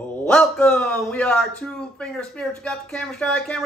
Welcome! We are Two Finger Spirits. We got the camera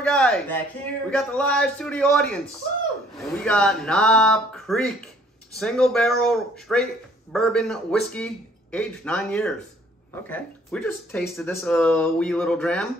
guy. Back here. We got the live studio audience. Woo! And we got Knob Creek single barrel straight bourbon whiskey, aged 9 years. Okay. We just tasted this wee little dram.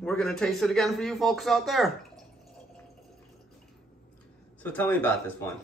We're gonna taste it again for you folks out there. So tell me about this one.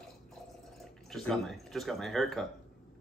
Just got my hair cut.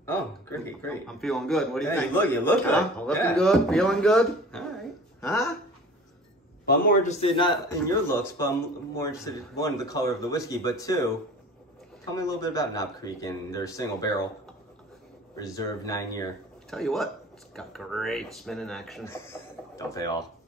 Oh, great, great. I'm feeling good. What do you think? You look good. I'm looking good, feeling good. All right. Huh? But I'm more interested not in your looks, but I'm more interested in one, the color of the whiskey, but two, tell me a little bit about Knob Creek and their single barrel reserve 9 year. Tell you what, it's got great spinning action. Don't they all?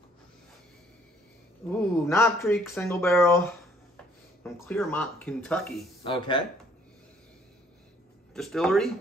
Ooh, Knob Creek single barrel from Clearmount, Kentucky. Okay. Distillery.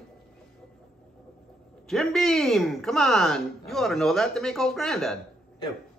Jim Beam, come on. You ought to know that. They make old granddad. Yep.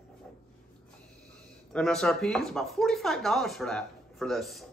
MSRP is about $45 for this.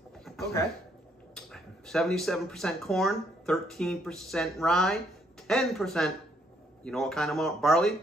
Okay. 77% corn, 13% rye, 10%, you know what kind of barley?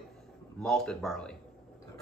Malted barley.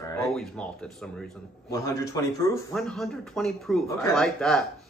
All right. Always malted for some reason. 120 proof? 120 proof. Okay. I like that.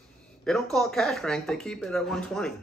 They don't call it cash crank. They keep it at 120.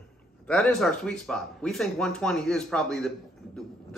That is our sweet spot. We think 120 is probably the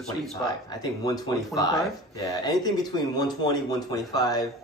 sweet spot. I think 125. Yeah, anything between 120, 125,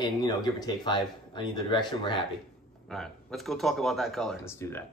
and give or take 5 on either direction, we're happy. All right, let's go talk about that color. Let's do that.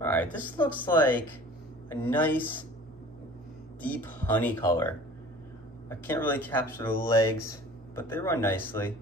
All right, this looks like a nice deep honey color. I can't really capture the legs, but they run nicely.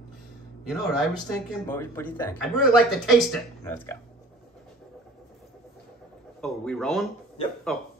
You know what I was thinking? What do you think? I'd really like to taste it. Let's go. Oh, are we rolling? Yep. Oh.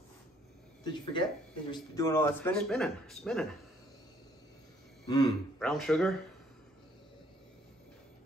Did you forget? That you were doing all that spinning? Spinning. Mmm. Brown sugar.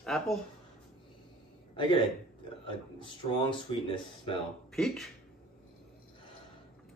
Apple. I get a strong sweetness smell. Peach.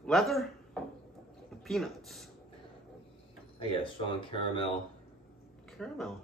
Leather. And peanuts. I get a strong caramel. Caramel.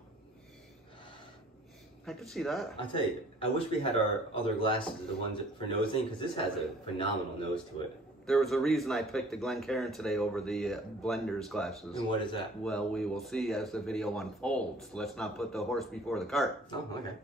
I could see that. I'll tell you, I wish we had our other glasses, the ones for nosing, because this has a phenomenal nose to it. There was a reason I picked the Glencairn today over the Blender's glasses. And what is that? Well, we will see as the video unfolds. Let's not put the horse before the cart. Oh, okay.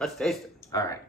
Let's taste it. All right.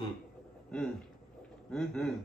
Mm. Mm. Mm-hmm.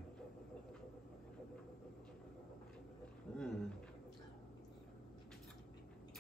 Mm.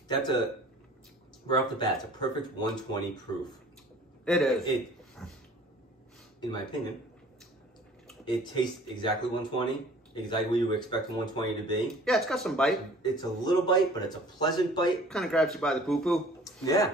That's right off the bat, it's a perfect 120 proof. It is. In my opinion, it tastes exactly 120, exactly what you would expect a 120 to be. Yeah, it's got some bite. It's a little bite, but it's a pleasant bite. Kind of grabs you by the poo-poo. Yeah.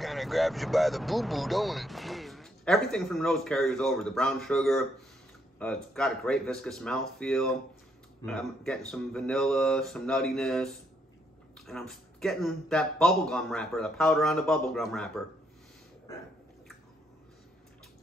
Kind of grabs you by the boo-boo, don't it? Everything from the nose carries over. The brown sugar, it's got a great viscous mouthfeel. I'm getting some vanilla, some nuttiness, and I'm getting that bubblegum wrapper, the powder on the bubblegum wrapper.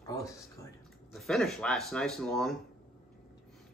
Oh, this is good. The finish lasts nice and long.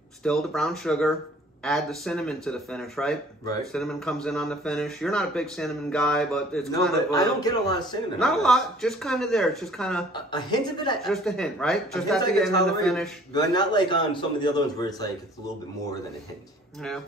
Still the brown sugar. Add the cinnamon to the finish, right? Right. Cinnamon comes in on the finish. You're not a big cinnamon guy, but it's No, kind of... but I don't get a lot of cinnamon. Not a lot, just kind of there. It's just kind of... A hint of it? Just a hint, right? Just at at the end of the finish. But not like on some of the other ones where it's like, it's a little bit more than a hint. Yeah.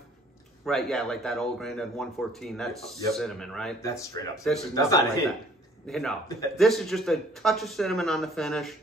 Right, yeah, like that old Granddad 114. That's cinnamon, right? That's straight up This cinnamon. is That's nothing not a like hint. that. You know, this is just a touch of cinnamon on the finish,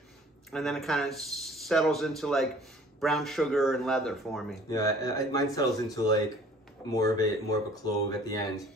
and then it kind of settles into like brown sugar and leather for me. Yeah, mine settles into like more of a clove at the end.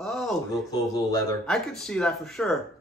Oh, A little clove, little leather. I could see that for sure.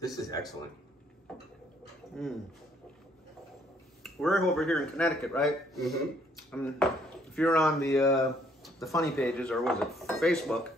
This is excellent. Mm. We're over here in Connecticut, right? Mm-hmm. If you're on the funny pages, or was it Facebook,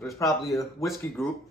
there's probably a whiskey group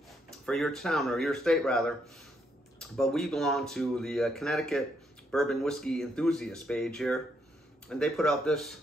for your town or your state rather. But we belong to the Connecticut Bourbon Whiskey Enthusiast page here, and they put out this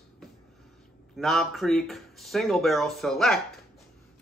Knob Creek Single Barrel Select,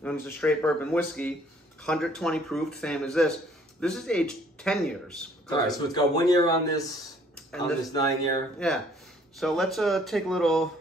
and it's a straight bourbon whiskey, 120 proof, same as this. This is aged 10 years. All right, so it's got 1 year on this, this 9 year. Yeah. So let's take a little.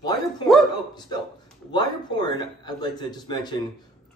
While you're pouring, While you're pouring, I'd like to just mention,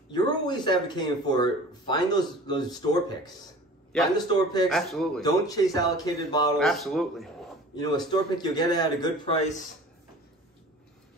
you're always advocating for find those store picks. Yeah. Find the store picks. Absolutely. Don't chase allocated bottles. Absolutely. You know, a store pick, you'll get it at a good price.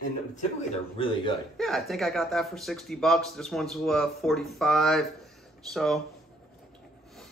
And typically they're really good. Yeah, I think I got that for $60. This one's 45. So.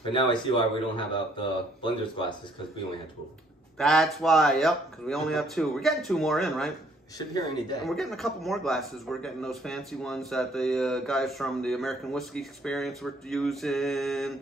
But now I see why we don't have the blender's glasses, because we only have 2 of them. That's why, yep, because we only have 2. We're getting 2 more in, right? Should be here any day. And we're getting a couple more glasses. We're getting those fancy ones that the guys from the American Whiskey Experience were using.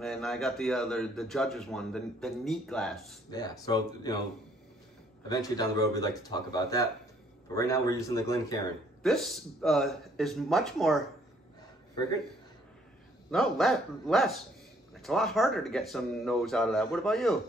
And I got the judges one, the neat glass. Yeah, so, you know, eventually down the road we'd like to talk about that. But right now we're using the Glencairn. This is much more... Fragrant? No, less. It's a lot harder to get some nose out of that. What about you?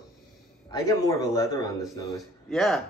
I get more of a leather on this nose. Yeah.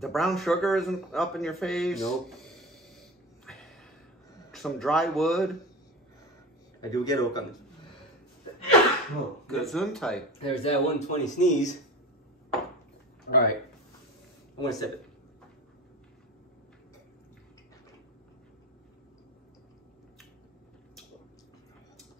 The brown sugar isn't up in your face. Nope. Some dry wood. I do get oak on this. Oh, Gesundheit. There's that 120 sneeze. All right. I want to sip it.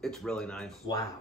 It's really nice. Wow.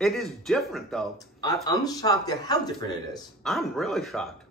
It is different, though. I'm shocked at how different it is. I'm really shocked.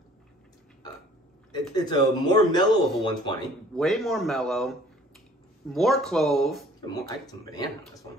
It's a more mellow of a 120. Way more mellow. More clove. I get some banana on this one.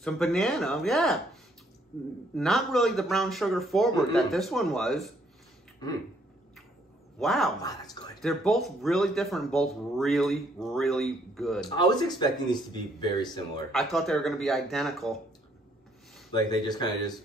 Some banana, yeah. Not really the brown sugar forward that this one was. Wow. Wow, that's good. They're both really different, both really, really good. I was expecting these to be very similar. I thought they were going to be identical. Like they just kind of just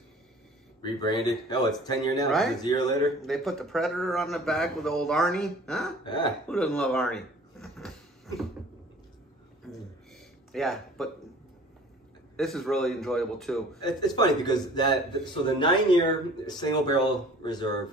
rebranded. Oh, it's 10 years now. Right? It's a year later. They put the Predator on the back with old Arnie. Huh? Yeah. Who doesn't love Arnie? Yeah, but this is really enjoyable too. It's funny because so the 9-year single barrel reserve,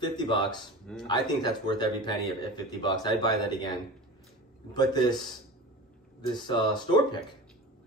$50. I think that's worth every penny at $50. I'd buy that again. But this store pick,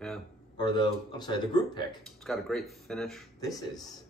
Yeah. or the group pick. It's got a great finish. This is,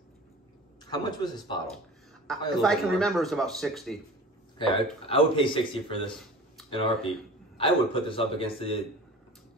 how much was this bottle? If I can remember, it's about 60. Okay, I would pay 60 for this in a heartbeat. I would put this up against the.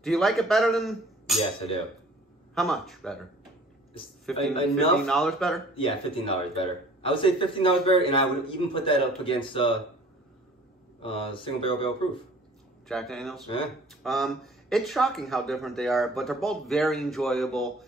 Do you like it better than? Yes, I do. How much better? It's $15 better? Yeah, $15 better. I would say $15 better, and I would even put that up against single barrel proof. Jack Daniels? Yeah. It's shocking how different they are, but they're both very enjoyable.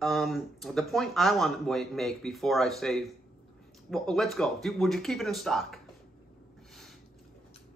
The point I want to make before I say, well, let's go. Would you keep it in stock?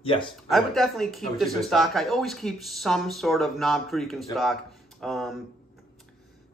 Yes. I would definitely keep this in stock. I always keep some sort of Knob Creek in stock.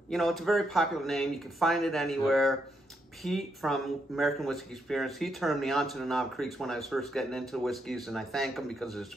You know, it's a very popular name. You can find it anywhere. Pete from American Whiskey Experience, he turned me on to the Knob Creeks when I was first getting into whiskeys, and I thank him because it's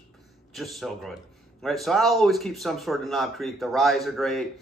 just so good. Right, so I'll always keep some sort of Knob Creek. The ryes are great.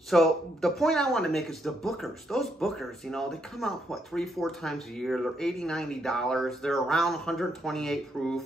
So the point I want to make is the Bookers. Those Bookers, you know, they come out, what, 3-4 times a year. They're $80, $90. They're around 128 proof.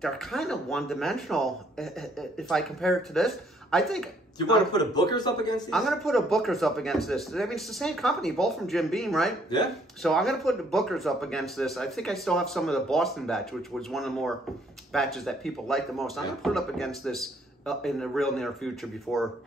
They're kind of one-dimensional if I compare it to this. I think... Do you want to put a Booker's up against these? I'm going to put a Booker's up against this. I mean, it's the same company, both from Jim Beam, right? Yeah. So I'm going to put the Booker's up against this. I think I still have some of the Boston batch, which was one of the more batches that people like the most. I'm going to put it up against this in the real near future before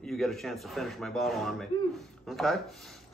you get a chance to finish my bottle on me. Okay?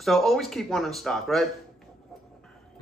So always keep one in stock, right?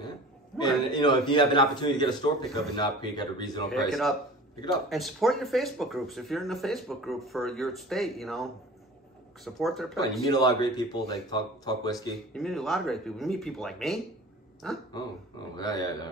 Yeah. And, you know, if you have an opportunity to get a store pickup in Knob Creek at a reasonable price. Pick it up. Pick it up. And support your Facebook groups. If you're in the Facebook group for your state, you know, support their picks. You meet a lot of great people, like talk whiskey. You meet a lot of great people. You meet people like me. Huh? Oh, yeah.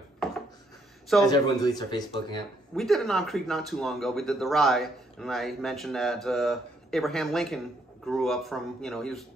So, as everyone deletes their Facebook account. We did a Knob Creek not too long ago. We did the rye, and I mentioned that Abraham Lincoln grew up from, you know, he was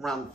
around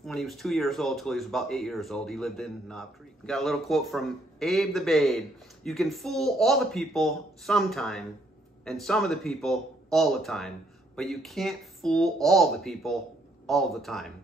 when he was 2 years old till he was about 8 years old. He lived in Knob Creek. Got a little quote from Abe the Bade. You can fool all the people sometime, and some of the people all the time, but you can't fool all the people all the time.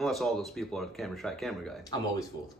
Unless all those people are the camera shy camera guy. I'm always fooled.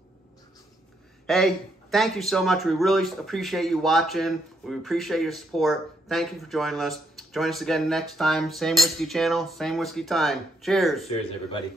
Hey, thank you so much. We really appreciate you watching. We appreciate your support. Thank you for joining us. Join us again next time. Same whiskey channel, same whiskey time. Cheers. Cheers, everybody.